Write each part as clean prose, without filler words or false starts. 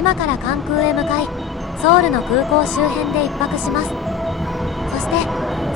今から関空へ向かい、ソウルの空港周辺で一泊します。そして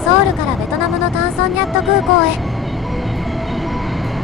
ソウルからベトナムのタンソンニャット空港へ。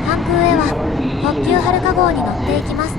関空へは特急はるか号に乗っていきます。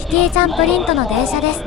キティちゃんプリントの電車です。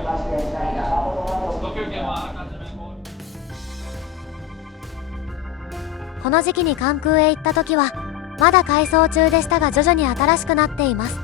この時期に関空へ行った時はまだ改装中でしたが、徐々に新しくなっています。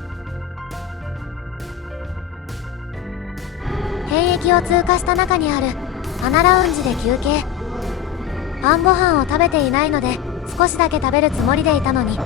検疫を通過した中にあるアナラウンジで休憩。晩ご飯を食べていないので少しだけ食べるつもりでいたのに、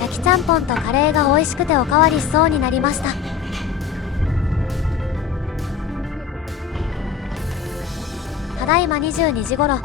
焼きちゃんぽんとカレーが美味しくておかわりしそうになりました。ただいま22時頃。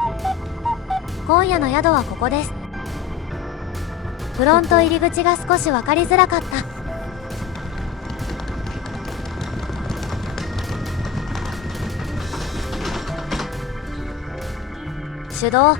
今夜の宿はここです。フロント入り口が少し分かりづらかった。手動。お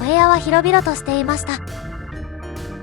部屋は広々としていました。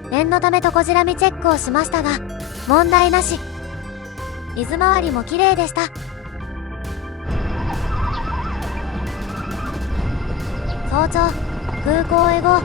念のためトコジラミチェックをしましたが問題なし。水回りも綺麗でした。早朝、空港へゴー。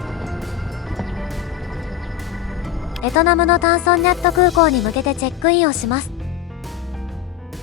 ベトナムのタンソンニャット空港に向けてチェックインをします。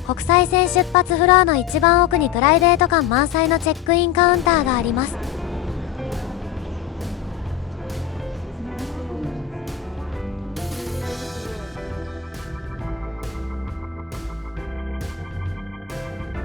国際線出発フロアの一番奥にプライベート感満載のチェックインカウンターがあります。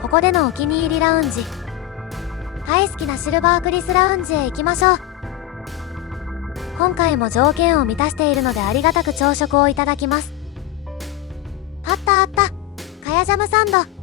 ここでのお気に入りラウンジ。大好きなシルバークリスラウンジへ行きましょう。今回も条件を満たしているのでありがたく朝食をいただきます。あったあった、カヤジャムサンド。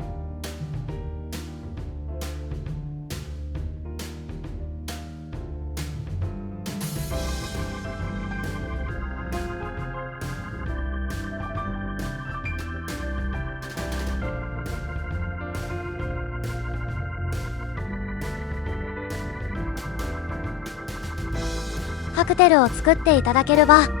カクテルを作っていただけるバー。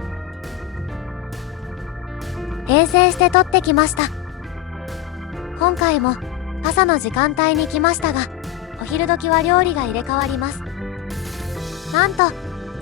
遠征して取ってきました。今回も朝の時間帯に来ましたが、お昼時は料理が入れ替わります。なんと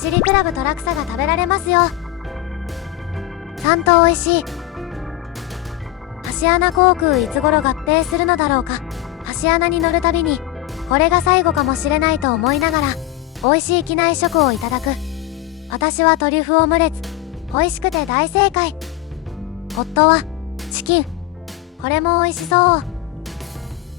チリクラブトラクサが食べられますよ。ちゃんと美味しい。芦穴航空いつ頃合併するのだろうか。芦穴に乗るたびにこれが最後かもしれないと思いながら美味しい機内食をいただく。私はトリュフオムレツ。美味しくて大正解。夫はチキン。これも美味しそう。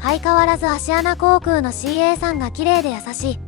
相変わらず芦穴航空の CA さんが綺麗で優しい。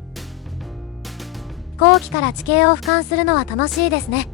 飛行機から地形を俯瞰するのは楽しいですね。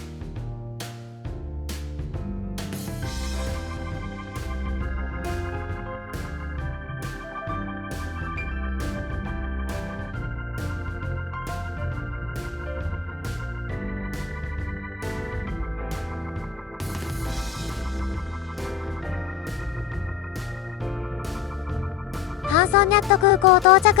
タンソンニャット空港到着。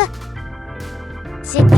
湿気。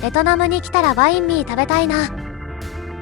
ベトナムに来たらバインミー食べたいな。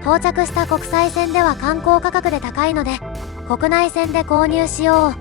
到着した国際線では観光価格で高いので国内線で購入しよ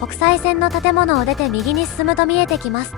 う。国際線の建物を出て右に進むと見えてきます。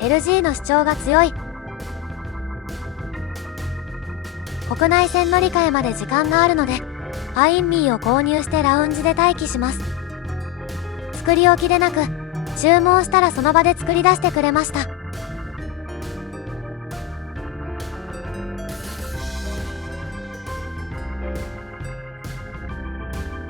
LG の主張が強い。国内線乗り換えまで時間があるのでバインミーを購入してラウンジで待機します。作り置きでなく注文したらその場で作り出してくれました。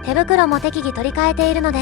手袋も適宜取り替えているので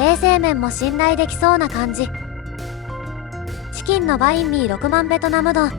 衛生面も信頼できそうな感じ。チキンのバインミー6万ベトナムドン。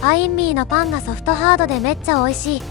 バインミーのパンがソフトハードでめっちゃ美味しい。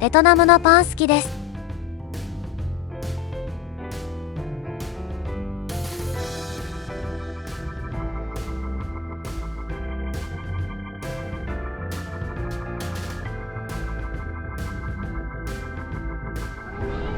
ベトナムのパン好きです。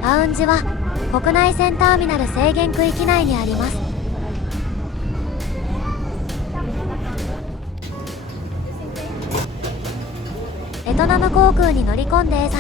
ラウンジは国内線ターミナル制限区域内にあります。ベトナム航空に乗り込んでエザ・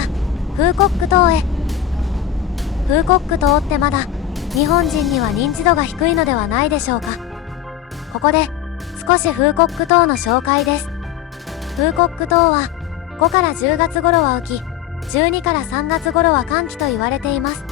フーコック島へ。フーコック島ってまだ日本人には認知度が低いのではないでしょうか。ここで少しフーコック島の紹介です。フーコック島は5から10月頃は雨季、12から3月頃は乾季と言われています。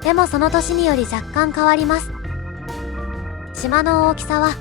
でもその年により若干変わります。島の大きさは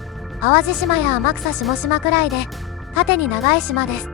淡路島や天草下島くらいで縦に長い島です。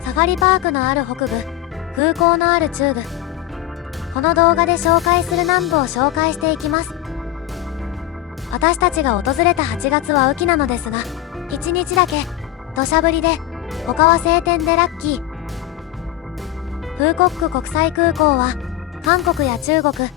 サファリパークのある北部、空港のある中部。この動画で紹介する南部を紹介していきます。私たちが訪れた8月は雨季なのですが、1日だけ土砂降りで、他は晴天でラッキー。フーコック国際空港は韓国や中国、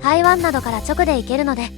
台湾などから直で行けるので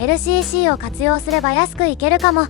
LCC を活用すれば安く行けるかも。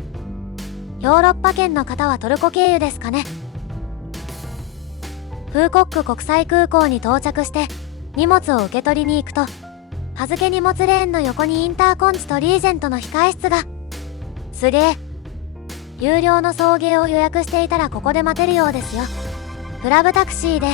ヨーロッパ圏の方はトルコ経由ですかね。フーコック国際空港に到着して荷物を受け取りに行くと、預け荷物レーンの横にインターコンチとリーゼントの控室が。すげえ。有料の送迎を予約していたらここで待てるようですよ。クラブタクシーで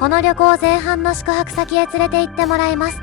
この旅行前半の宿泊先へ連れて行ってもらいます。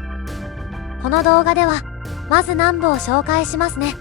この動画ではまず南部を紹介しますね。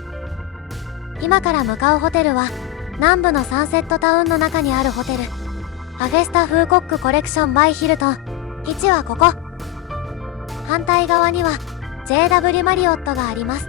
今から向かうホテルは南部のサンセットタウンの中にあるホテル、アフェスタ・フーコック・コレクション・バイ・ヒルトン。位置はここ。反対側には JW マリオットがあります。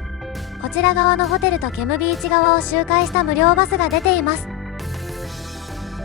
こちら側のホテルとケムビーチ側を周回した無料バスが出ています。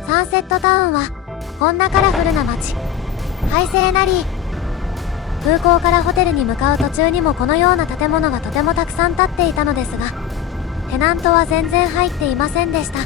サンセットタウンはこんなカラフルな街。快晴なり。空港からホテルに向かう途中にもこのような建物がとてもたくさん建っていたのですが、テナントは全然入っていませんでした。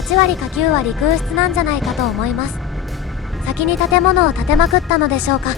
8割か9割空室なんじゃないかと思います。先に建物を建てまくったのでしょうか。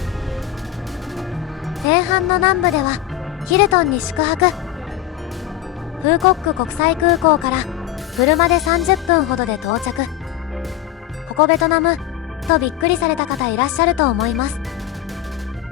前半の南部ではヒルトンに宿泊。フーコック国際空港から車で30分ほどで到着。ここベトナムとびっくりされた方いらっしゃると思います。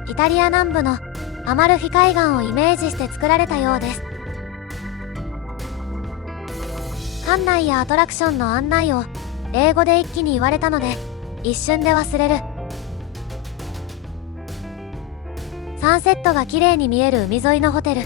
イタリア南部のアマルフィ海岸をイメージして作られたようです。館内やアトラクションの案内を英語で一気に言われたので一瞬で忘れる。サンセットが綺麗に見える海沿いのホテル。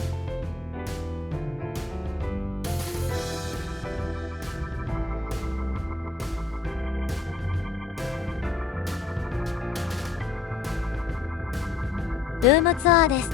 ルームツアーです。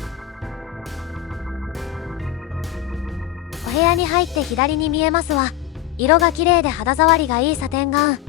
お部屋に入って左に見えますは色が綺麗で肌触りがいいサテンガウン。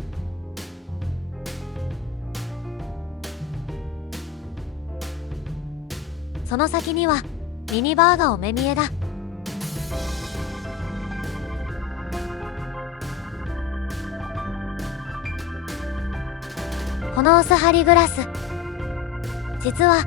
その先にはミニバーがお目見えだ。この薄張りグラス、実は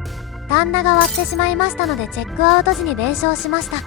旦那が割ってしまいましたのでチェックアウト時に弁償しました。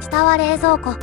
下は冷蔵庫。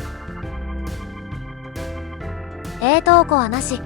冷凍庫はなし。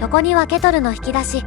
横にはケトルの引き出し。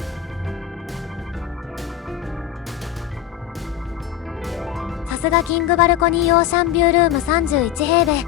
さすがキングバルコニーオーシャンビュールーム31平米。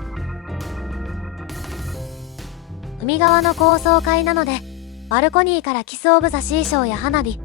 海側の高層階なのでバルコニーからキス・オブ・ザ・シーショーや花火、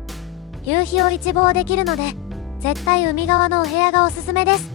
夕日を一望できるので絶対海側のお部屋がおすすめです。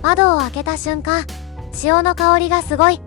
窓を開けた瞬間、潮の香りがすごい。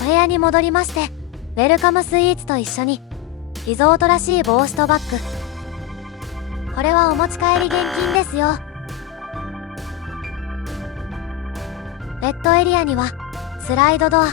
お部屋に戻りまして、ウェルカムスイーツと一緒にリゾートらしい帽子とバッグ。これはお持ち帰り現金ですよ。ベッドエリアにはスライドドア。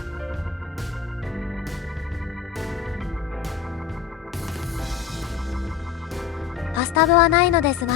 バスタブはないのですが、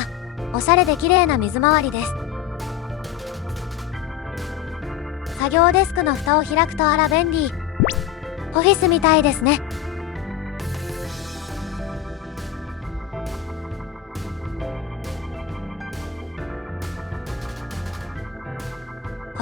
おしゃれで綺麗な水回りです。作業デスクの蓋を開くとあら便利。オフィスみたいですね。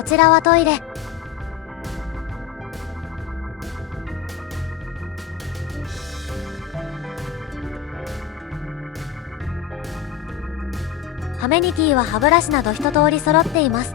こちらはトイレ。アメニティは歯ブラシなど一通り揃っています。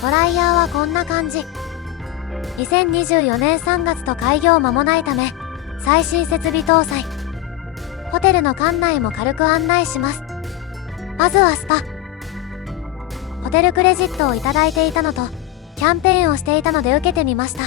ドライヤーはこんな感じ。2024年3月と開業間もないため、最新設備搭載。ホテルの館内も軽く案内します。まずはスパ。ホテルクレジットをいただいていたのと、キャンペーンをしていたので受けてみました。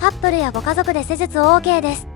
カップルやご家族で施術 OK です。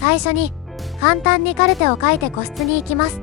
最初に、簡単にカルテを書いて個室に行きます。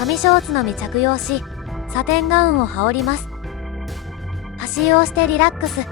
紙ショーツのみ着用し、サテンガウンを羽織ります。足湯をしてリラックス。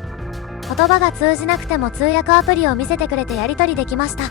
言葉が通じなくても通訳アプリを見せてくれてやり取りできました。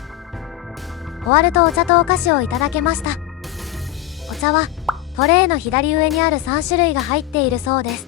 終わるとお茶とお菓子をいただけました。お茶はトレイの左上にある3種類が入っているそうです。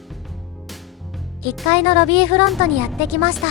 1階のロビーフロントにやってきました。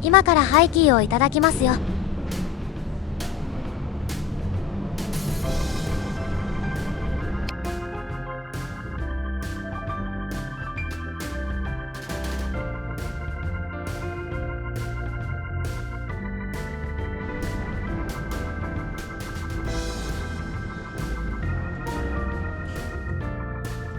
今からハイキーをいただきますよ。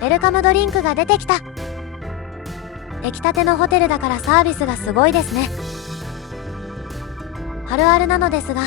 ウェルカムドリンクが出てきた。出来たてのホテルだからサービスがすごいですね。あるあるなのですが、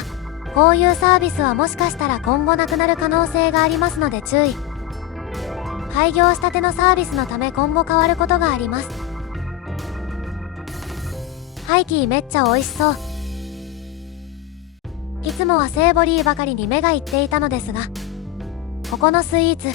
こういうサービスはもしかしたら今後なくなる可能性がありますので注意。開業したてのサービスのため今後変わることがあります。ハイキーめっちゃ美味しそう。いつもはセーボリーばかりに目がいっていたのですが、ここのスイーツ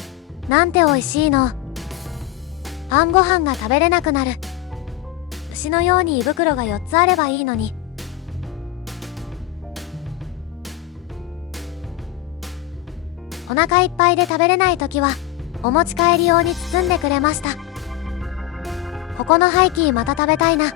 なんて美味しいの。晩ご飯が食べれなくなる。牛のように胃袋が4つあればいいのに。お腹いっぱいで食べれないときはお持ち帰り用に包んでくれました。ここのハイキーまた食べたいな。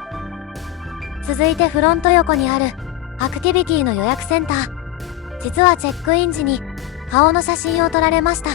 続いてフロント横にあるアクティビティの予約センター。実はチェックイン時に顔の写真を撮られました。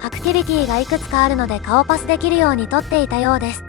アクティビティがいくつかあるので顔パスできるように撮っていたようです。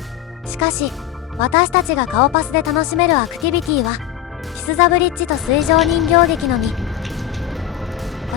しかし、私たちが顔パスで楽しめるアクティビティは、キス・ザ・ブリッジと水上人形劇のみ。こ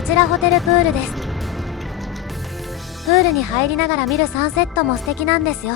ちらホテルプールです。プールに入りながら見るサンセットも素敵なんですよ。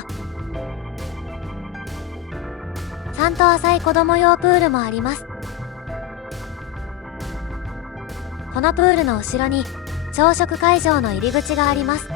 ちゃんと浅い子供用プールもあります。このプールの後ろに、朝食会場の入り口があります。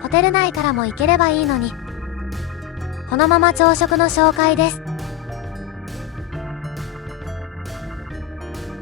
ホテル内からも行ければいいのに。このまま朝食の紹介です。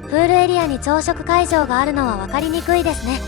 プールエリアに朝食会場があるのは分かりにくいですね。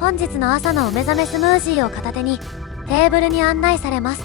本日の朝のお目覚めスムージーを片手にテーブルに案内されます。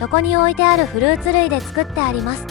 横に置いてあるフルーツ類で作ってあります。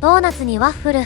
ドーナツにワッフル、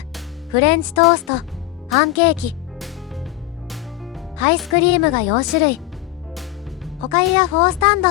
フレンチトースト、パンケーキ、アイスクリームが4種類、おかゆやフォースタンド、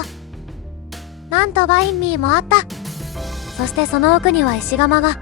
なんとバインミーもあった。そしてその奥には石窯が。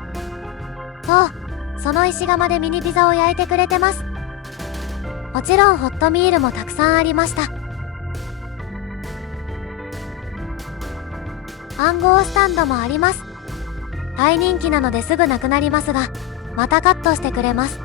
そう、その石窯でミニピザを焼いてくれてます。もちろんホットミールもたくさんありました。暗号スタンドもあります。大人気なのですぐなくなりますが、またカットしてくれます。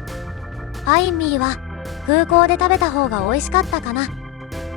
バインミーは空港で食べた方が美味しかったかな。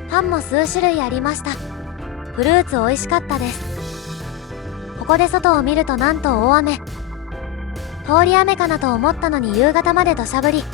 パンも数種類ありました。フルーツ美味しかったです。ここで外を見るとなんと大雨。通り雨かなと思ったのに夕方まで土砂降り。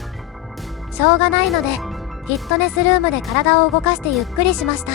しょうがないのでフィットネスルームで体を動かしてゆっくりしました。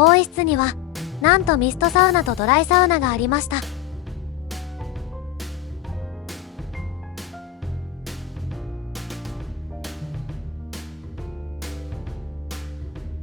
更衣室にはなんとミストサウナとドライサウナがありました。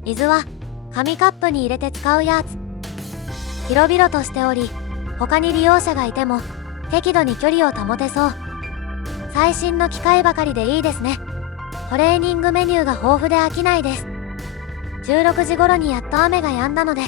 水は紙カップに入れて使うやつ。広々としており、他に利用者がいても適度に距離を保てそう。最新の機械ばかりでいいですね。トレーニングメニューが豊富で飽きないです。16時頃にやっと雨が止んだので、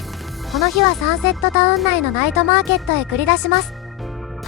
この日はサンセットタウン内のナイトマーケットへ繰り出します。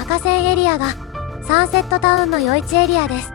赤線エリアがサンセットタウンの夜市エリアです。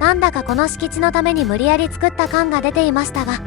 なんだかこの敷地のために無理やり作った感が出ていましたが、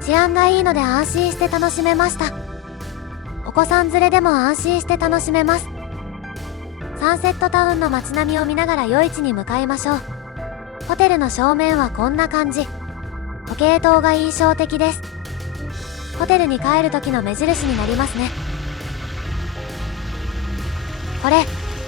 治安がいいので安心して楽しめました。お子さん連れでも安心して楽しめます。サンセットタウンの街並みを見ながら夜市に向かいましょう。ホテルの正面はこんな感じ。時計塔が印象的です。ホテルに帰る時の目印になりますね。これ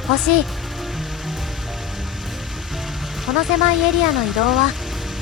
欲しい。この狭いエリアの移動は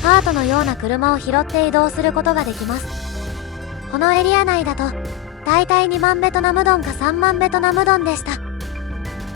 カートのような車を拾って移動することができます。このエリア内だとだいたい2万ベトナムドンか3万ベトナムドンでした。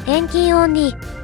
現金オンリー。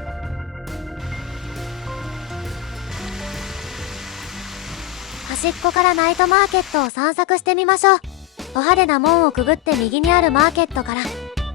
端っこからナイトマーケットを散策してみましょう。ド派手な門をくぐって右にあるマーケットから、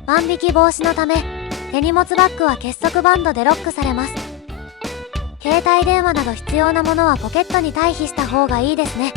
万引き防止のため手荷物バッグは結束バンドでロックされます。携帯電話など必要なものはポケットに退避した方がいいですね。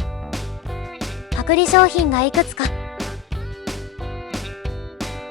パクリ商品がいくつか。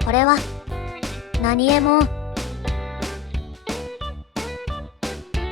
これは何エモン。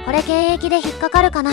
これ検疫で引っかかるかな。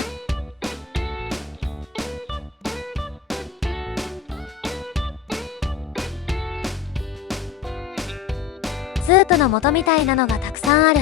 スープの素みたいなのがたくさんある。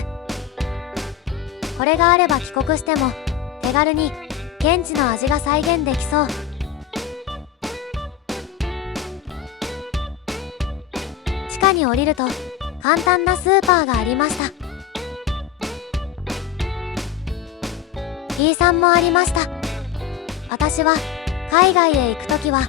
これがあれば帰国しても手軽に現地の味が再現できそう。地下に降りると簡単なスーパーがありました。B さんもありました。私は海外へ行くときは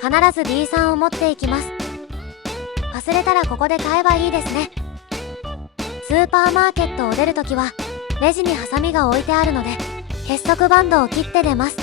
必ず B さんを持っていきます。忘れたらここで買えばいいですね。スーパーマーケットを出るときはレジにハサミが置いてあるので結束バンドを切って出ます。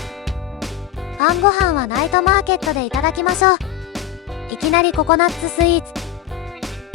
晩ご飯はナイトマーケットでいただきましょう。いきなりココナッツスイーツ。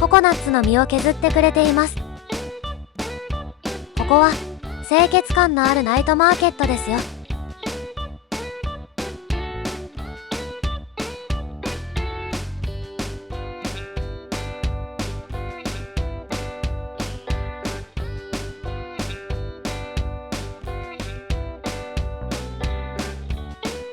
ココナッツの実を削ってくれています。ここは清潔感のあるナイトマーケットですよ。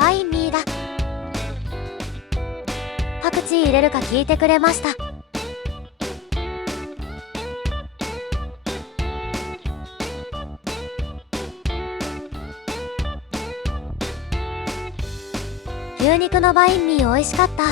ワインミーだ。パクチー入れるか聞いてくれました。牛肉のバインミー美味しかった。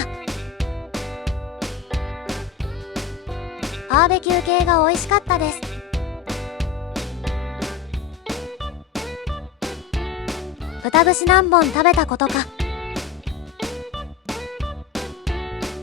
バーベキュー系が美味しかったです。豚串何本食べたことか。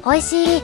美味しい。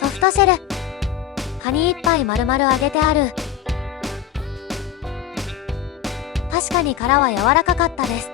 ソフトシェル。カニ1杯丸々揚げてある。確かに殻は柔らかかったです。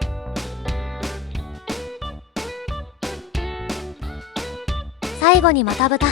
最後にまた豚。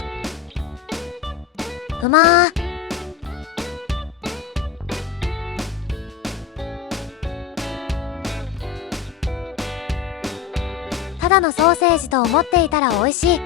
うまー。ただのソーセージと思っていたら美味しい。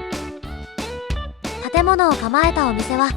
建物を構えたお店は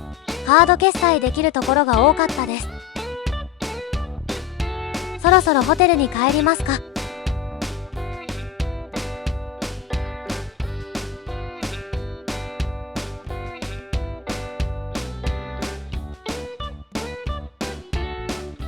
カード決済できるところが多かったです。そろそろホテルに帰りますか。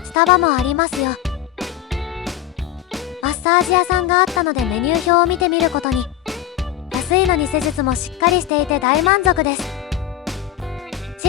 スタバもありますよ。マッサージ屋さんがあったのでメニュー表を見てみることに。安いのに施術もしっかりしていて大満足です。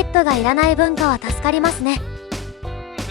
ップがいらない文化は助かりますね。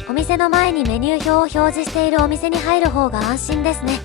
お店の前にメニュー表を表示しているお店に入る方が安心ですね。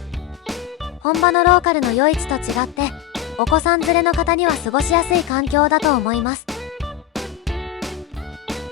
本場のローカルの夜市と違って、お子さん連れの方には過ごしやすい環境だと思います。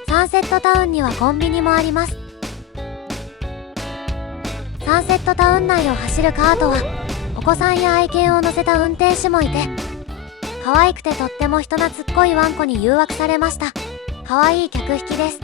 サンセットタウンにはコンビニもあります。サンセットタウン内を走るカートは、お子さんや愛犬を乗せた運転手もいて、可愛くてとっても人懐っこいワンコに誘惑されました。可愛い客引きです。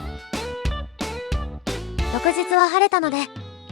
翌日は晴れたので、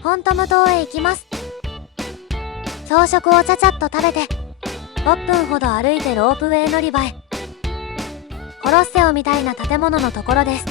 フォントム島へ行きます。朝食をちゃちゃっと食べて、6分ほど歩いてロープウェイ乗り場へ。コロッセオみたいな建物のところです。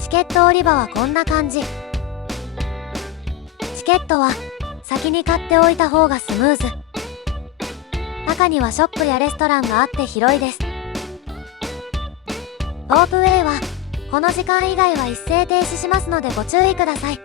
チケット売り場はこんな感じ。チケットは先に買っておいた方がスムーズ。中にはショップやレストランがあって広いです。ロープウェイはこの時間以外は一斉停止しますのでご注意ください。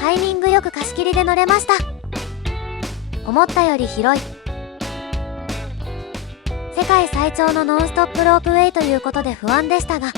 タイミングよく貸し切りで乗れました。思ったより広い。世界最長のノンストップロープウェイということで不安でしたが、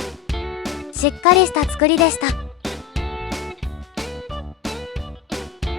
しっかりした作りでした。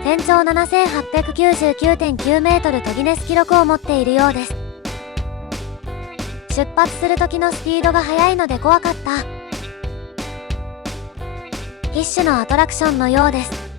全長 7899.9 メートルとギネス記録を持っているようです。出発する時のスピードが速いので怖かった。一種のアトラクションのようです。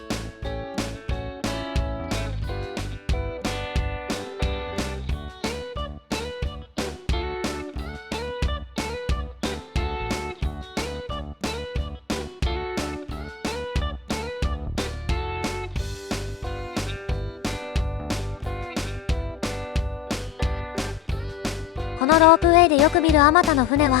このロープウェイでよく見るあまたの船は、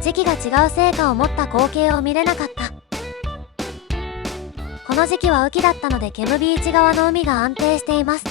時期が違うせいかを持った光景を見れなかった。この時期は雨季だったのでケムビーチ側の海が安定しています。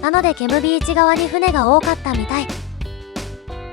なのでケムビーチ側に船が多かったみたい。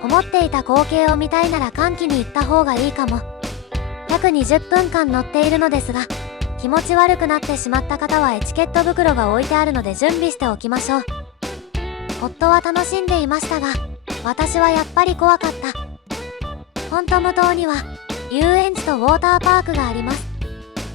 思っていた光景を見たいなら寒気に行った方がいいかも。約20分間乗っているのですが、気持ち悪くなってしまった方はエチケット袋が置いてあるので準備しておきましょう。夫は楽しんでいましたが、私はやっぱり怖かった。フォントム島には遊園地とウォーターパークがあります。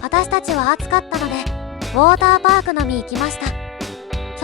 私たちは暑かったのでウォーターパークのみ行きました。ち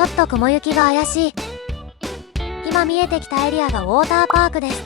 ょっと雲行きが怪しい。今見えてきたエリアがウォーターパークです。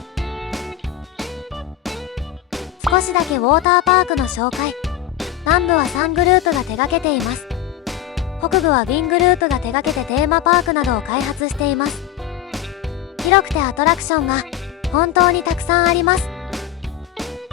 少しだけウォーターパークの紹介。南部は3グループが手掛けています。北部はビングループが手掛けてテーマパークなどを開発しています。広くてアトラクションが本当にたくさんあります。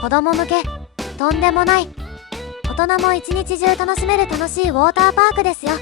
子供向け、とんでもない。大人も一日中楽しめる楽しいウォーターパークですよ。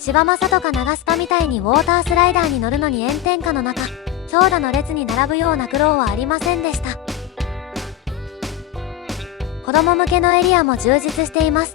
柴正とか長スパみたいにウォータースライダーに乗るのに炎天下の中、長蛇の列に並ぶような苦労はありませんでした。子供向けのエリアも充実しています。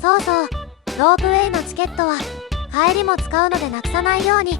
そうそう、ロープウェイのチケットは帰りも使うのでなくさないように。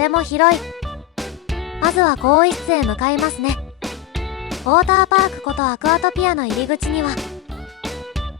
ても広い。まずは更衣室へ向かいますね。ウォーターパークことアクアトピアの入り口には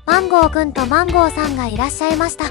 マンゴーくんとマンゴーさんがいらっしゃいました。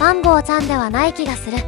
マンゴーちゃんではない気がする。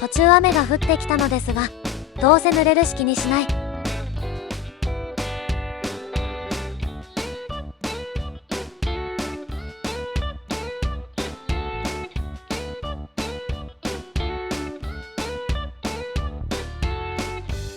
途中雨が降ってきたのですが、どうせ濡れるし気にしない。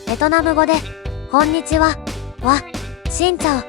ベトナム語で「こんにちは」は「シンチャオ」。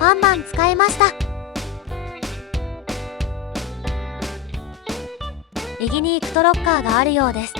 バンバン使いました。右に行くとロッカーがあるようです。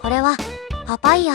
これはパパイヤ。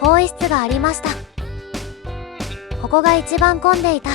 更衣室がありました。ここが一番混んでいた。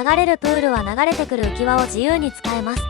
流れるプールは流れてくる浮き輪を自由に使えます。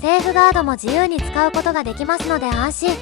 セーフガードも自由に使うことができますので安心。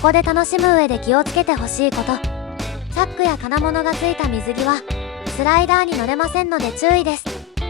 ここで楽しむ上で気をつけてほしいこと。チャックや金物がついた水着はスライダーに乗れませんので注意です。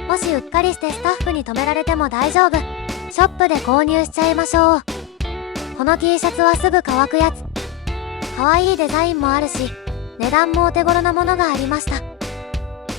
もしうっかりしてスタッフに止められても大丈夫。ショップで購入しちゃいましょう。この T シャツはすぐ乾くやつ。可愛いデザインもあるし、値段もお手頃なものがありました。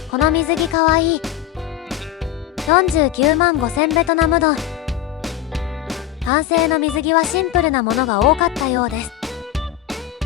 この水着かわいい。49万5000ベトナムドン。男性の水着はシンプルなものが多かったようです。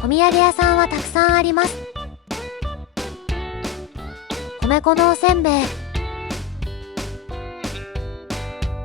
お土産屋さんはたくさんあります。米粉のおせんべい。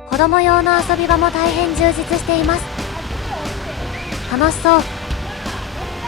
子供用の遊び場も大変充実しています。楽しそう。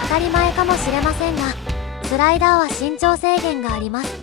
当たり前かもしれませんが、スライダーは身長制限があります。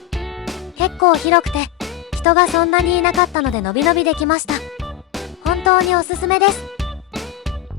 結構広くて、人がそんなにいなかったのでのびのびできました。本当におすすめです。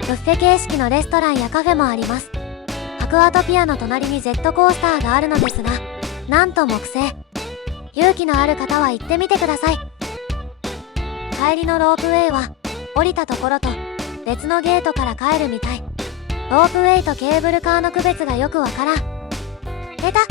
ブッフェ形式のレストランやカフェもあります。アクアトピアの隣にジェットコースターがあるのですが、なんと木製。勇気のある方は行ってみてください。帰りのロープウェイは、降りたところと別のゲートから帰るみたい。ロープウェイとケーブルカーの区別がよくわからん。出た！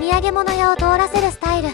土産物屋を通らせるスタイル。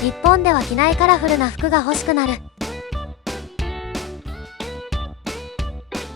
日本では着ないカラフルな服が欲しくなる。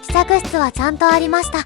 試着室はちゃんとありました。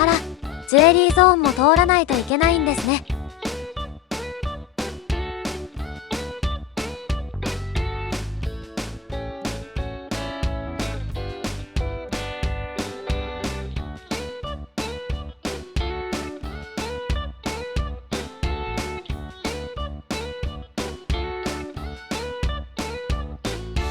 あら、ジュエリーゾーンも通らないといけないんですね。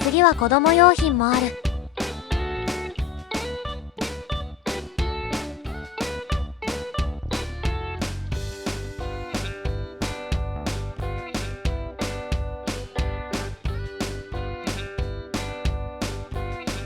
次は子供用品もある。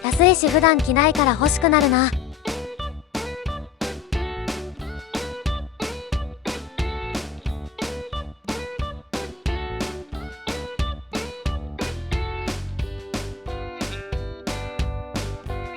安いし普段着ないから欲しくなるな。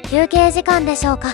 休憩時間でしょうか。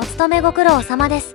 お勤めご苦労様です。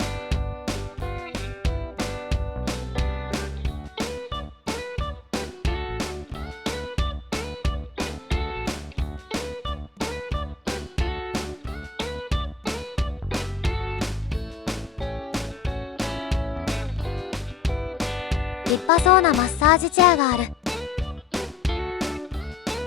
立派そうなマッサージチェアがある。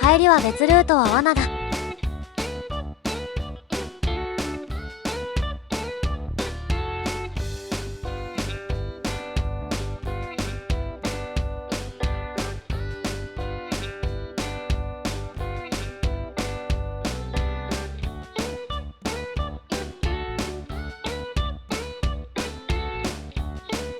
帰りは別ルートは罠だ。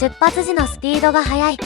出発時のスピードが速い。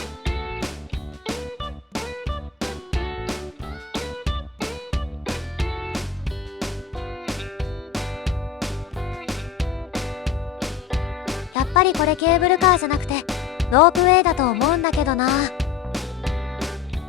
やっぱりこれケーブルカーじゃなくてロープウェイだと思うんだけどな。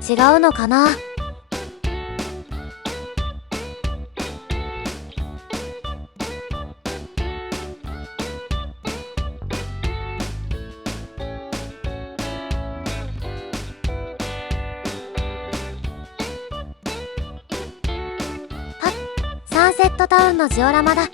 違うのかな。サンセットタウンのジオラマだ。キ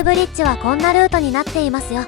スブリッジはこんなルートになっていますよ。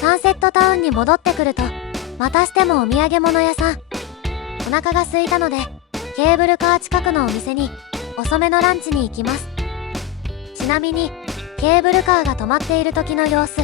サンセットタウンに戻ってくるとまたしてもお土産物屋さん。お腹が空いたのでケーブルカー近くのお店に遅めのランチに行きます。ちなみにケーブルカーが止まっている時の様子。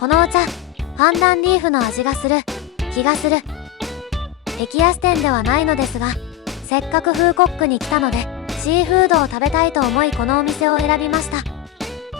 このお茶、ファンダンリーフの味がする気がする。激安店ではないのですが、せっかくフーコックに来たのでシーフードを食べたいと思いこのお店を選びました。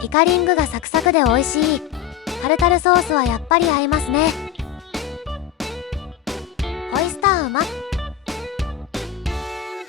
イカリングがサクサクで美味しい。タルタルソースはやっぱり合いますね。オイスターうま。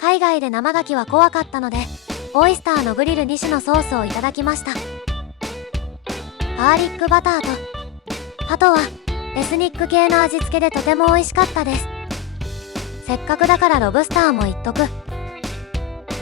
海外で生牡蠣は怖かったのでオイスターのグリル2種のソースをいただきました。ガーリックバターとあとはエスニック系の味付けでとても美味しかったです。せっかくだからロブスターもいっとく。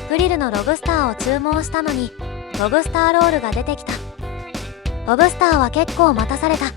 グリルのロブスターを注文したのにロブスターロールが出てきた。ロブスターは結構待たされた。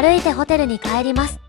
歩いてホテルに帰ります。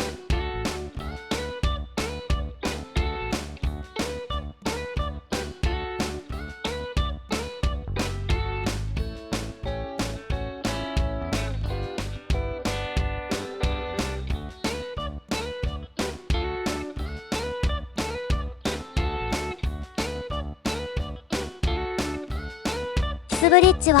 キスブリッジは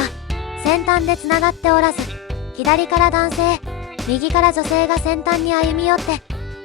先端でつながっておらず、左から男性、右から女性が先端に歩み寄って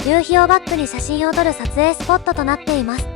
夕日をバックに写真を撮る撮影スポットとなっています。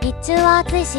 日中は暑いし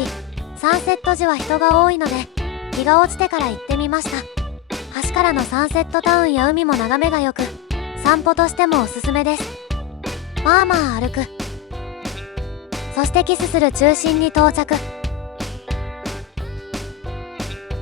サンセット時は人が多いので日が落ちてから行ってみました。橋からのサンセットタウンや海も眺めが良く、散歩としてもおすすめです。まあまあ歩く。そしてキスする中心に到着。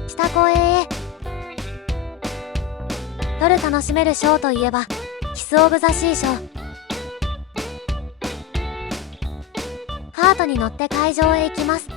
北公園へ。夜楽しめるショーといえばキス・オブ・ザ・シーショー。カートに乗って会場へ行きます。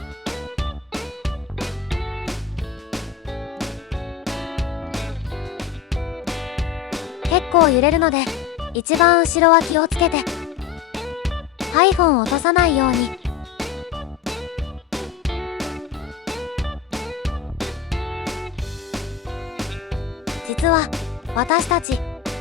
結構揺れるので一番後ろは気をつけて。iPhone を落とさないように。実は私たち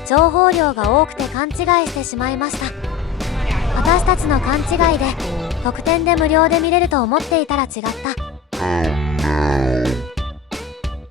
情報量が多くて勘違いしてしまいました。私たちの勘違いで特典で無料で見れると思っていたら違った。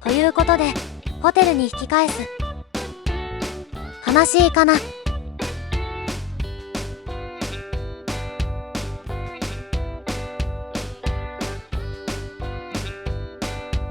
ということでホテルに引き返す。悲しいかな。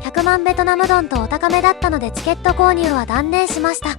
100万ベトナムドンとお高めだったのでチケット購入は断念しました。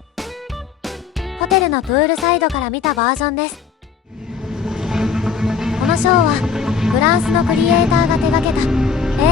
ホテルのプールサイドから見たバージョンです。このショーはフランスのクリエイターが手掛けたレ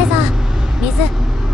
ーザー、水、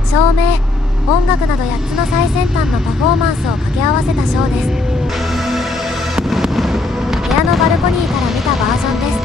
照明、音楽など8つの最先端のパフォーマンスを掛け合わせたショーです。部屋のバルコニーから見たバージョンです。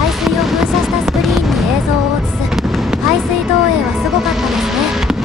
排水を噴射したスクリーンに映像を映す排水投影はすごかったですね。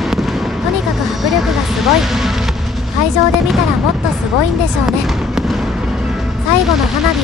とにかく迫力がすごい。会場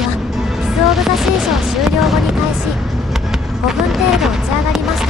はキス・オブ・ザ・シーショー終了後に開始。5分程度打ち上がりました。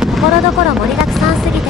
ところどころ盛りだくさんすぎて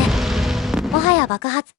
もはや爆発。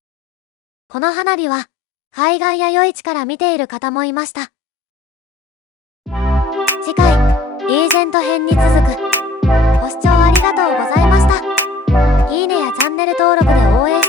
この花火は海岸や夜市から見ている方もいました。次回リージェント編に続く。ご視聴ありがとうございました。いいねやチャンネル登録で応援